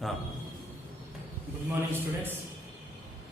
Ah. Good morning, students.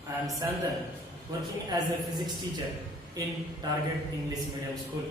I am Sandan, working as a physics teacher in Target English Medium School.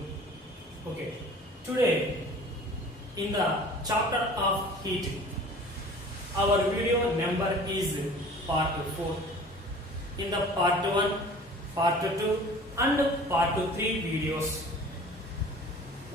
Okay, today in the chapter of heat, our video number is part 4. In the part 1, part 2 and part 3 videos,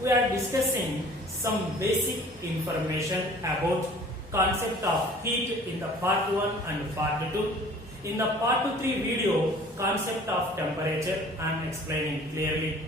we are discussing some basic information about concept of heat in the part 1 and part 2. In the part 3 video, concept of temperature I am explaining clearly.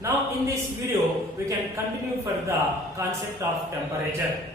Now in this video, we can continue for the concept of temperature.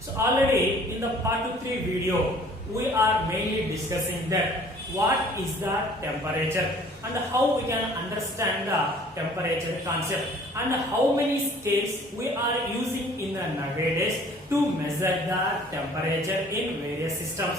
So already in the part 3 video, we are mainly discussing that what is the temperature and how we can understand the temperature concept and how many scales we are using in the nowadays to measure the temperature in various systems.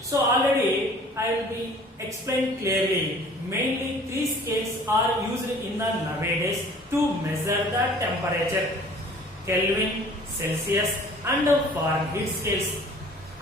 So already I will be explained clearly. Mainly 3 scales are used in the nowadays to measure the temperature: Kelvin, Celsius and Fahrenheit scales.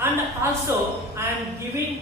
And also I am giving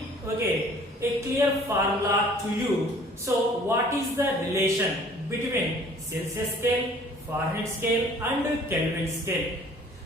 a clear formula to you. So what is the relation between Celsius scale, Fahrenheit scale and Kelvin scale?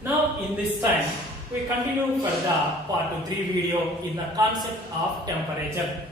Now in this time we continue for the part 3 video in the concept of temperature.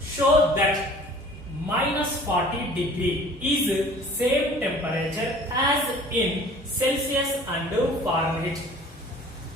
Show that minus 40 degree is same temperature as in Celsius and Fahrenheit.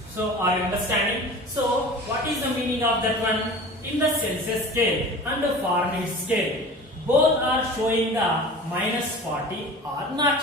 So are you understanding? So what is the meaning of that one? In the Celsius scale and the Fahrenheit scale, both are showing the minus 40 or not.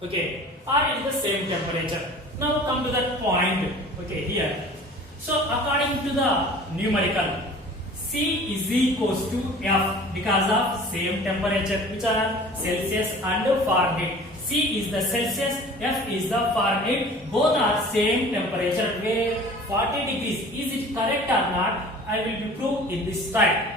Okay, are in the same temperature. Now come to that point. Okay, here. So according to the numerical, C is equals to F because of same temperature, which are Celsius and Fahrenheit. C is the Celsius, F is the Fahrenheit. Both are same temperature where 40 degrees. Is it correct or not? I will be proved in this slide.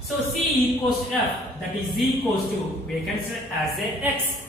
So C equals to F, that is equals to, we consider as a X.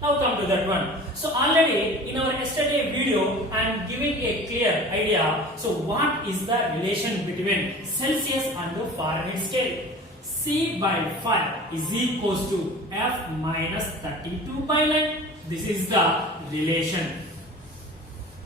Now come to that one. So already in our yesterday video I am giving a clear idea. So what is the relation between Celsius and Fahrenheit scale? C by 5 is equals to F minus 32 by 9. This is the relation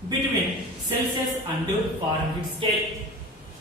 between Celsius and Fahrenheit scale.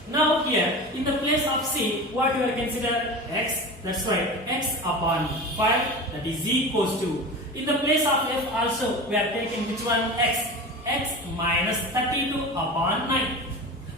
Now here in the place of C, what you are consider X, that's right, X upon 5, that is equals to, in the place of F also we are taking which one? X, X minus 32 upon 9.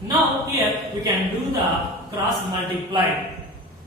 Now here we can do the cross multiply.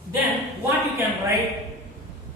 Then what you can write?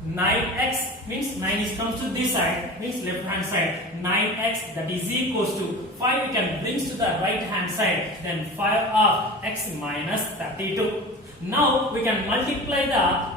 9x means 9 is comes to this side, means left hand side. 9x, that is equals to 5 we can bring to the right hand side. Then 5 of x minus 32. Now we can multiply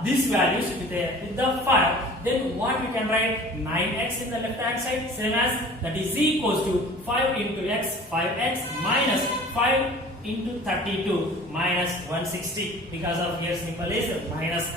these values with the 5. Then what we can write? 9x in the left hand side, same as, that is equals to 5 into x, 5x minus 5 into 32 minus 160, because of here simple is minus.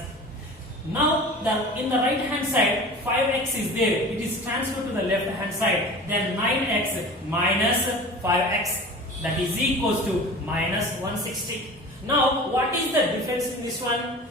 Now in the right hand side 5x is there, it is transferred to the left hand side. Then 9x minus 5x, that is equals to minus 160. Now what is the difference in this one?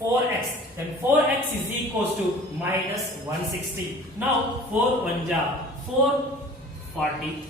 4x. Then 4x is equals to minus 160. Now 4 1 ja 440.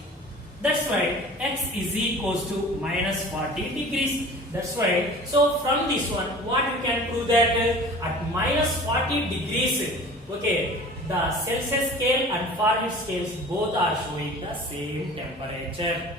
That's right, x is equals to minus 40 degrees. That's right. So from this one, what we can prove that at minus 40 degrees, okay, the Celsius scale and Fahrenheit scales both are showing the same temperature.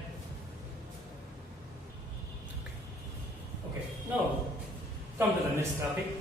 Okay, now come to the next topic.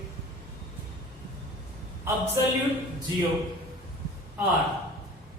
Absolute zero or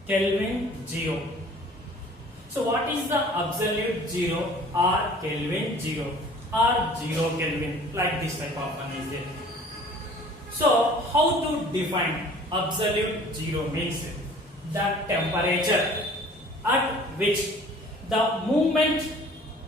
Kelvin zero. So what is the absolute zero or Kelvin zero or 0 Kelvin? Like this type of one is there. So how to define absolute zero? Means the temperature at which the movement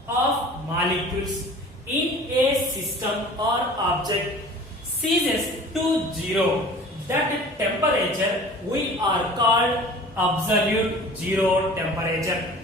of molecules in a system or object ceases to zero. That temperature we are called absolute zero temperature.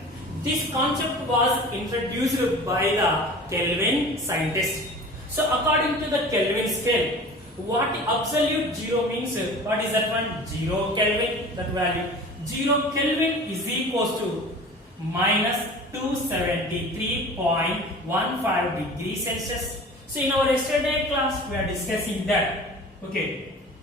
This concept was introduced by the Kelvin scientist. So according to the Kelvin scale, what absolute zero means? What is that one? 0 Kelvin, that value. 0 Kelvin is equals to minus 273.15 degrees Celsius. So in our yesterday class we are discussing that. Okay.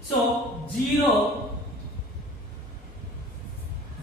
So 0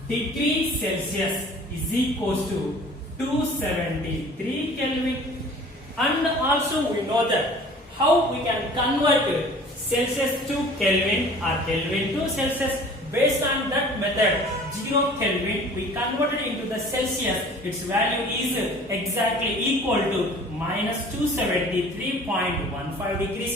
degrees Celsius is equals to 273 Kelvin. And also we know that how we can convert Celsius to Kelvin or Kelvin to Celsius. Based on that method, 0 Kelvin we converted into the Celsius. Its value is exactly equal to minus 273.15 degrees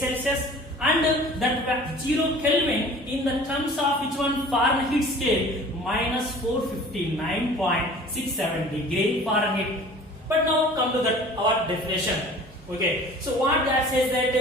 Celsius. And that 0 Kelvin in the terms of which one? Fahrenheit scale, minus 459.67 degree Fahrenheit. But now come to that our definition. Okay, so what that says that,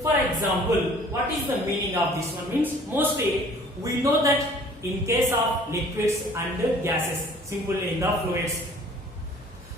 for example, what is the meaning of this one? Means mostly we know that in case of liquids and gases, simply in the fluids,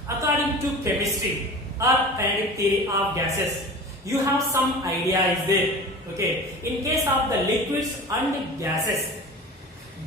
according to chemistry or kinetic theory of gases, you have some idea is there. Okay, in case of the liquids and gases,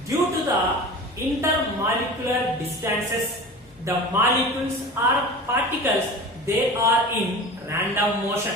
due to the intermolecular distances, the molecules or particles, they are in random motion,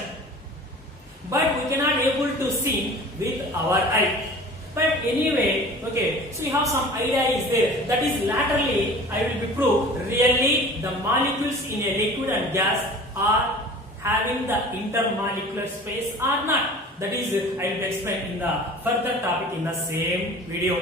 but we cannot able to see with our eye. But anyway, okay, so you have some idea is there. That is laterally I will be proved really the molecules in a liquid and gas are having the intermolecular space or not. That is I will explain in the further topic in the same video.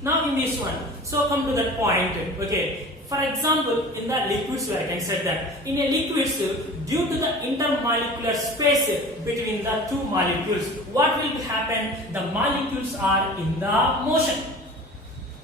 Now in this one, so come to that point. Okay, for example, in the liquids I can say that in a liquids, due to the intermolecular space between the two molecules, what will happen? The molecules are in the motion.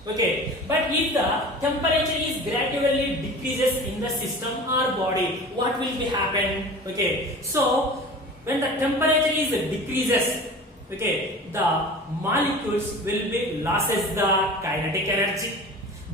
Okay, but if the temperature is gradually decreases in the system or body, what will be happen? Okay, so when the temperature is decreases, okay, the molecules will be losses the kinetic energy.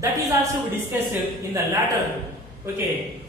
That is also we discussed in the latter, okay,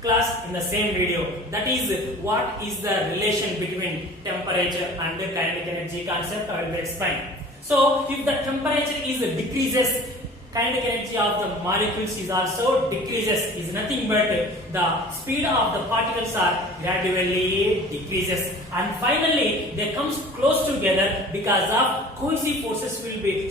class in the same video. That is what is the relation between temperature and the kinetic energy concept I will explain. So if the temperature is decreases, kinetic energy of the molecules is also decreases, is nothing but the speed of the particles are gradually decreases, and finally they comes close together because of cohesive forces will be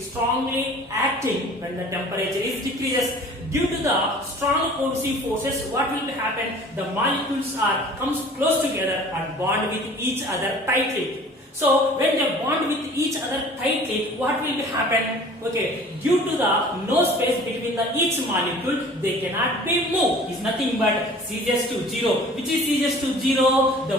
strongly acting when the temperature is decreases. Due to the strong cohesive forces, what will happen? The molecules are comes close together and bond with each other tightly. So when they bond with each other tightly, what will happen? Okay, due to the no space between the each molecule, they cannot be moved. Is nothing but ceases to zero. Which is ceases to zero? The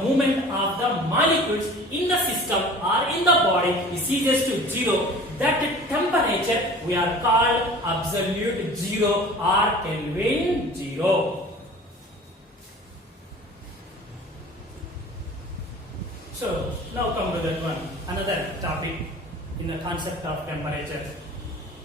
movement of the molecules in the system or in the body is ceases to zero. That temperature we are called absolute zero or Kelvin zero. So now come to that one, another topic in the concept of temperature.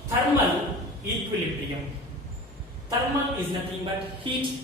Thermal equilibrium. Thermal is nothing but heat.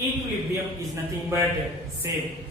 Equilibrium is nothing but same.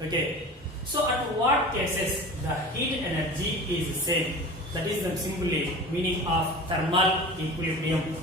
Okay. So at what cases the heat energy is same? That is the simply meaning of thermal equilibrium.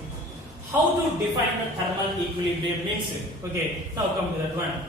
How to define the thermal equilibrium means? Okay. Now come to that one.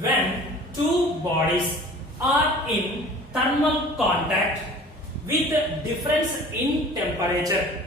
When two bodies are in thermal contact with difference in temperature,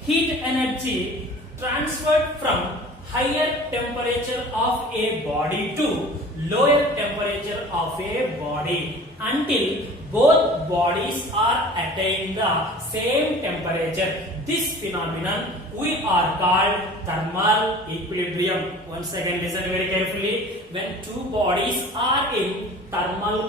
heat energy transferred from higher temperature of a body to lower temperature of a body until both bodies are attain the same temperature. This phenomenon we are called thermal equilibrium. Once again listen very carefully. When two bodies are in thermal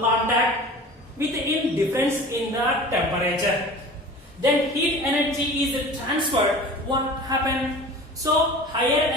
contact with difference in the temperature, then heat energy is transferred. What happened? So higher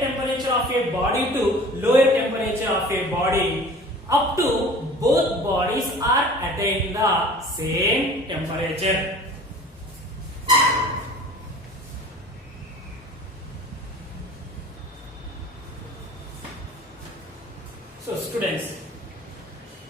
temperature of a body to lower temperature of a body up to both bodies are attain the same temperature. So students,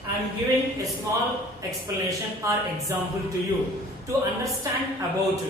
I am giving a small explanation or example to you to understand about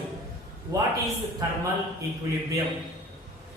what is thermal equilibrium.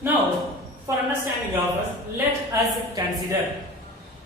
Now, for understanding of us, let us consider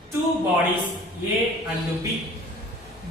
two bodies A and B.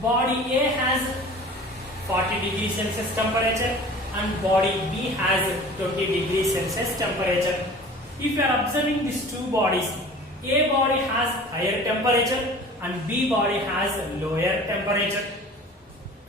Body A has 40 degrees Celsius temperature and body B has 20 degrees Celsius temperature. If you are observing these two bodies, A body has higher temperature and B body has lower temperature.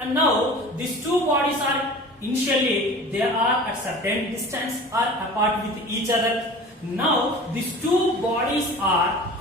And now these two bodies are initially they are at certain distance or apart with each other. Now these two bodies are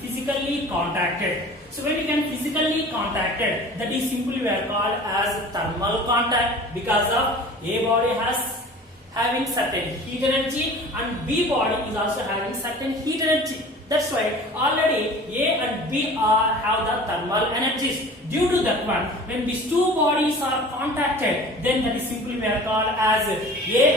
physically contacted. So when you can physically contacted, that is simply we are called as thermal contact, because of A body has having certain heat energy and B body is also having certain heat energy. That's why already A and B have the thermal energies. Due to that one, when these two bodies are contacted, then that is simply we are called as A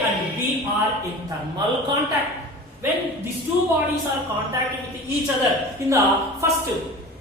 and B are in thermal contact. When these two bodies are contacting with each other, in the first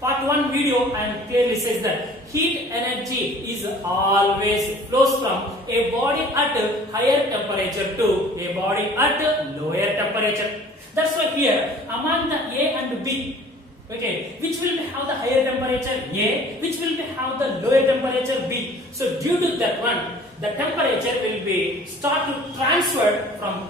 part 1 video, and clearly says that heat energy is always flows from a body at higher temperature to a body at lower temperature. That's why here among the A and B, okay, which will have the higher temperature A, which will have the lower temperature B. So due to that one, the temperature will be start to transfer from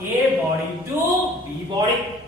A body to B body.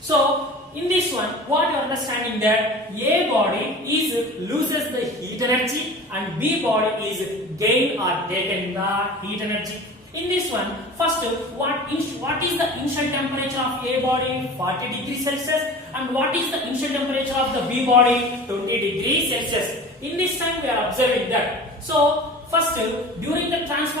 So in this one, what you are understanding that A body is loses the heat energy and B body is gain or taken the heat energy. In this one, first what is the initial temperature of A body? 40 degrees Celsius. And what is the initial temperature of the B body? 20 degrees Celsius. In this time we are observing that. So first, during the transfer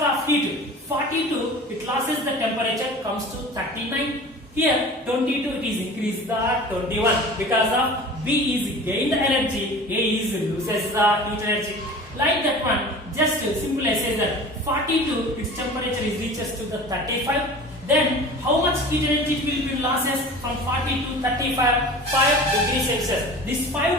of heat, 42 it loses the temperature, comes to 39. Here 22 it is increased the 21, because of B is gained the energy, A is loses the heat energy. Like that one, just simply I say that 42 its temperature is reaches to the 35. Then how much heat energy it will be losses from 40 to 35? 5 degrees Celsius. This 5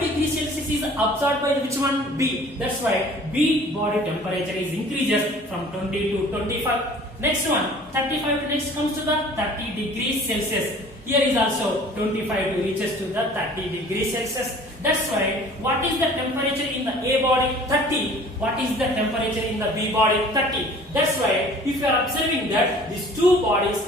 degrees Celsius is absorbed by which one? B. That's why B body temperature is increases from 20 to 25. Next one, 35 next comes to the 30 degrees Celsius. Here is also 25 to reaches to the 30 degrees Celsius. That's why what is the temperature in the A body? 30. What is the temperature in the B body? 30. That's why if you are observing that these two bodies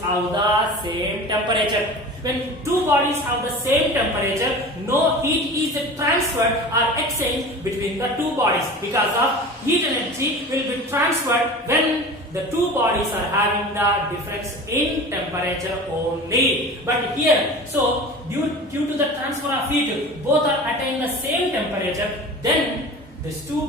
have the same temperature. When two bodies have the same temperature, no heat is transferred or exchanged between the two bodies, because of heat energy will be transferred when the two bodies are having the difference in temperature only. But here, so due to the transfer of heat, both are attaining the same temperature, then these two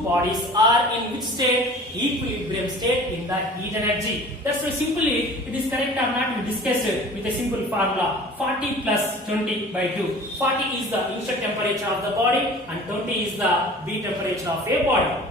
bodies are in which state? Equilibrium state in the heat energy. That's why simply it is correct or not, we discussed with a simple formula. 40 plus 20 by 2. 40 is the initial temperature of the body and 20 is the B temperature of a body.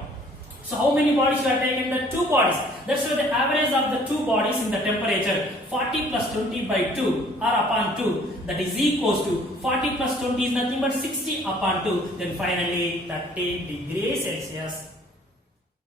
So how many bodies we are taking? The two bodies. That's why the average of the two bodies in the temperature 40 plus 20 by 2 or upon 2, that is equals to 40 plus 20 is nothing but 60 upon 2, then finally 30 degrees Celsius.